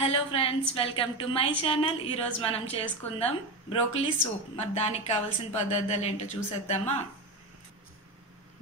Hello friends, welcome to my channel. ఈరోజు మనం చేసుకుందాం బ్రోకలీ సూప్. మరి దానికి కావాల్సిన పదార్థాలు ఏంటో చూసేద్దామా.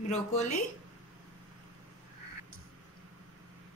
Broccoli,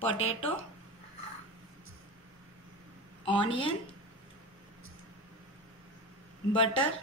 potato, onion, butter,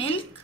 milk,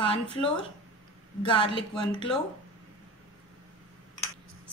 corn flour, garlic 1 clove,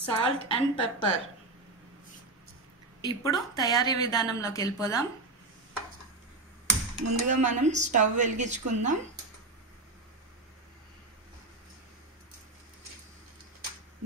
salt and pepper. ఇప్పుడు తయారీ విధానంలోకి వెళ్ళిపోదాం. ముందుగా మనం స్టవ్ వెలిగించుకుందాం.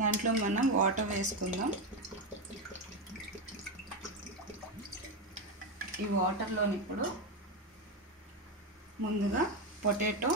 దాంట్లో మనం వాటర్ వేసుకుందాం. ఈ వాటర్లోని ఇప్పుడు ముందుగా పొటాటో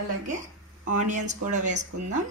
అలాగే ఆనియన్స్ కూడా వేసుకుందాం.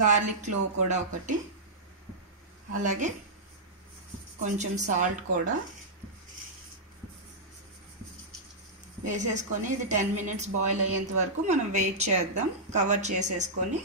గార్లిక్ క్లోవ్ కూడా ఒకటి, అలాగే కొంచెం సాల్ట్ కూడా వేసేసుకొని ఇది 10 minutes బాయిల్ అయ్యేంత వరకు మనం వెయిట్ చేద్దాం. కవర్ చేసేసుకొని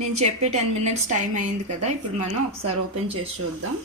నేను చెప్పే 10 minutes టైం అయింది కదా. ఇప్పుడు మనం ఒకసారి ఓపెన్ చేసి చూద్దాం.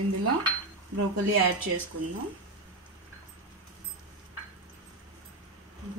ఇందులో బ్రోకలీ యాడ్ చేసుకుందాం.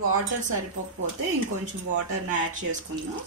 వాటర్ సరిపోకపోతే ఇంకొంచెం వాటర్ని యాడ్ చేసుకుందాం.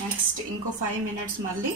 నెక్స్ట్ ఇంకో 5 minutes మళ్ళీ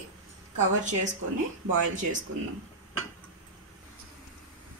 కవర్ చేసుకొని బాయిల్ చేసుకుందాం.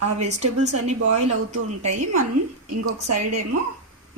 ఆ వెజిటబుల్స్ అన్నీ బాయిల్ అవుతూ ఉంటాయి. మనం ఇంకొక సైడ్ ఏమో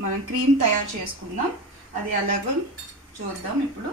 మనం క్రీమ్ తయారు చేసుకుందాం. అది అలాగో చూద్దాం. ఇప్పుడు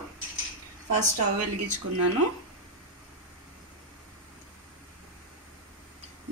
ఫస్ట్ స్టవ్ వెలిగించుకున్నాను.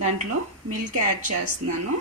దాంట్లో మిల్క్ యాడ్ చేస్తున్నాను.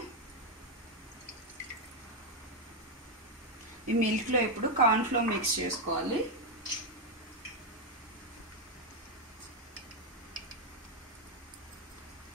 ఈ మిల్క్లో ఇప్పుడు కార్న్ ఫ్లోర్ మిక్స్ చేసుకోవాలి.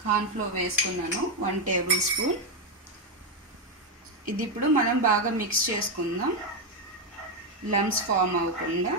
కార్న్ ఫ్లోర్ వేసుకున్నాను 1 tablespoon. ఇది ఇప్పుడు మనం బాగా మిక్స్ చేసుకుందాం, లమ్స్ ఫామ్ అవ్వకుండా.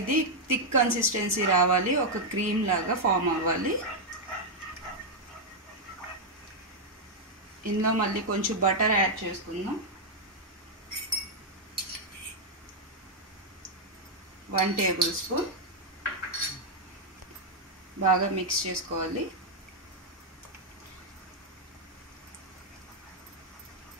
ఇది థిక్ కన్సిస్టెన్సీ రావాలి, ఒక క్రీమ్ లాగా ఫామ్ అవ్వాలి. ఇందులో మళ్ళీ కొంచెం బటర్ యాడ్ చేసుకుందాం. 1 tablespoon. బాగా మిక్స్ చేసుకోవాలి.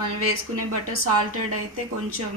మనం వేసుకునే బటర్ సాల్టెడ్ అయితే కొంచెం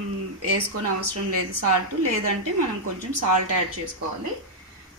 వేసుకొని అవసరం లేదు సాల్ట్, లేదంటే మనం కొంచెం సాల్ట్ యాడ్ చేసుకోవాలి.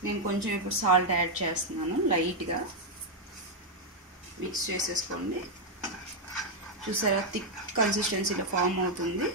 నేను కొంచెం ఇప్పుడు సాల్ట్ యాడ్ చేస్తున్నాను. లైట్గా మిక్స్ చేసేసుకోండి. చూసారా, థిక్ కన్సిస్టెన్సీలో ఫామ్ అవుతుంది.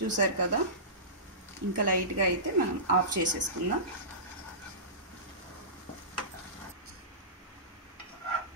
చూసారు కదా, ఇంకా లైట్గా అయితే మనం ఆఫ్ చేసేసుకుందాం.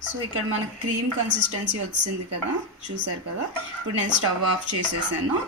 సో ఇక్కడ మనకు క్రీమ్ కన్సిస్టెన్సీ వచ్చింది కదా, చూసారు కదా. ఇప్పుడు నేను స్టవ్ ఆఫ్ చేసేసాను.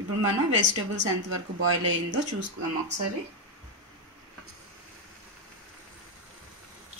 ఇప్పుడు మనం వెజిటబుల్స్ ఎంతవరకు బాయిల్ అయ్యిందో చూసుకుందాం ఒకసారి.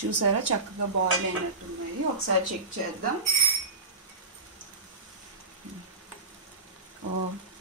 చూసారా, చక్కగా బాయిల్ అయినట్టున్నాయి. ఒకసారి చెక్ చేద్దాం.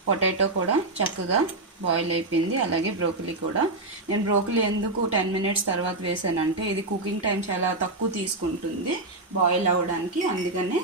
పొటాటో కూడా చక్కగా బాయిల్ అయిపోయింది, అలాగే బ్రోకలీ కూడా. నేను బ్రోకలీ ఎందుకు 10 minutes తర్వాత వేసానంటే ఇది కుకింగ్ టైం చాలా తక్కువ తీసుకుంటుంది బాయిల్ అవ్వడానికి, అందుకనే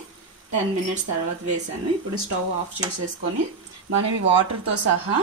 10 minutes తర్వాత వేసాను. ఇప్పుడు స్టవ్ ఆఫ్ చేసేసుకొని మనం ఈ వాటర్తో సహా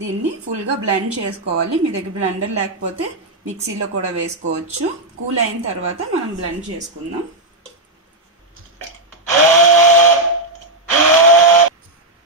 దీన్ని ఫుల్గా బ్లెండ్ చేసుకోవాలి. మీ దగ్గర బ్లెండర్ లేకపోతే మిక్సీలో కూడా వేసుకోవచ్చు. కూల్ అయిన తర్వాత మనం బ్లెండ్ చేసుకుందాం.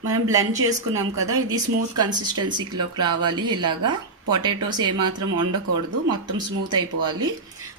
మనం బ్లెండ్ చేసుకున్నాం కదా, ఇది స్మూత్ కన్సిస్టెన్సీలోకి రావాలి. ఇలాగా పొటాటోస్ ఏమాత్రం వండకూడదు, మొత్తం స్మూత్ అయిపోవాలి.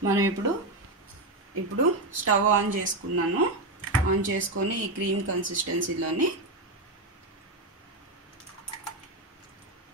మనం ఇప్పుడు స్టవ్ ఆన్ చేసుకున్నాను. ఆన్ చేసుకొని ఈ క్రీమ్ కన్సిస్టెన్సీలోని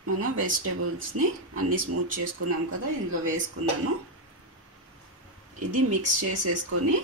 మన వెజిటేబుల్స్ని అన్నీ స్మూత్ చేసుకున్నాం కదా, ఇందులో వేసుకున్నాను. ఇది మిక్స్ చేసేసుకొని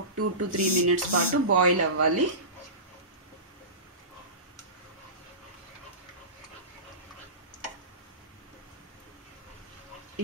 ఒక 2 to 3 minutes పాటు బాయిల్ అవ్వాలి.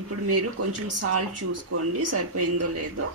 ఇప్పుడు మీరు కొంచెం సాల్ట్ చూసుకోండి సరిపోయిందో లేదో.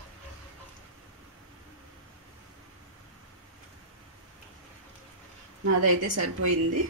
నాదైతే సరిపోయింది,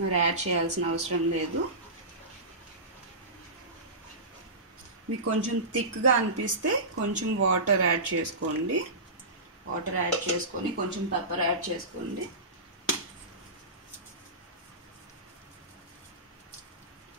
మరి యాడ్ చేయాల్సిన అవసరం లేదు. మీకు కొంచెం థిక్గా అనిపిస్తే కొంచెం వాటర్ యాడ్ చేసుకోండి. వాటర్ యాడ్ చేసుకొని కొంచెం పెప్పర్ యాడ్ చేసుకోండి.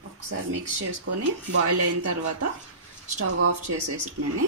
ఒకసారి మిక్స్ చేసుకొని బాయిల్ అయిన తర్వాత స్టవ్ ఆఫ్ చేసేసుకుని.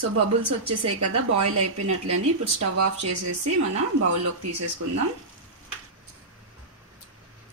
సో బబుల్స్ వచ్చేసాయి కదా, బాయిల్ అయిపోయినట్లని. ఇప్పుడు స్టవ్ ఆఫ్ చేసేసి మన బౌల్లోకి తీసేసుకుందాం.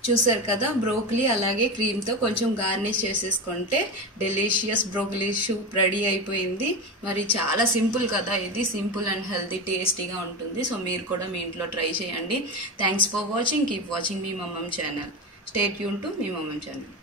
చూసారు కదా, బ్రోకలీ అలాగే క్రీమ్తో కొంచెం గార్నిష్ చేసేసుకుంటే డెలిషియస్ బ్రోకలీ సూప్ రెడీ అయిపోయింది. మరి చాలా సింపుల్ కదా ఇది, సింపుల్ అండ్ హెల్తీ, టేస్టీగా ఉంటుంది. సో మీరు కూడా మీ ఇంట్లో ట్రై చేయండి. Thanks for watching. Keep watching మీ మమ్మమ్ ఛానల్. స్టే ట్యూన్ టు మీ మమ్మమ్ ఛానల్.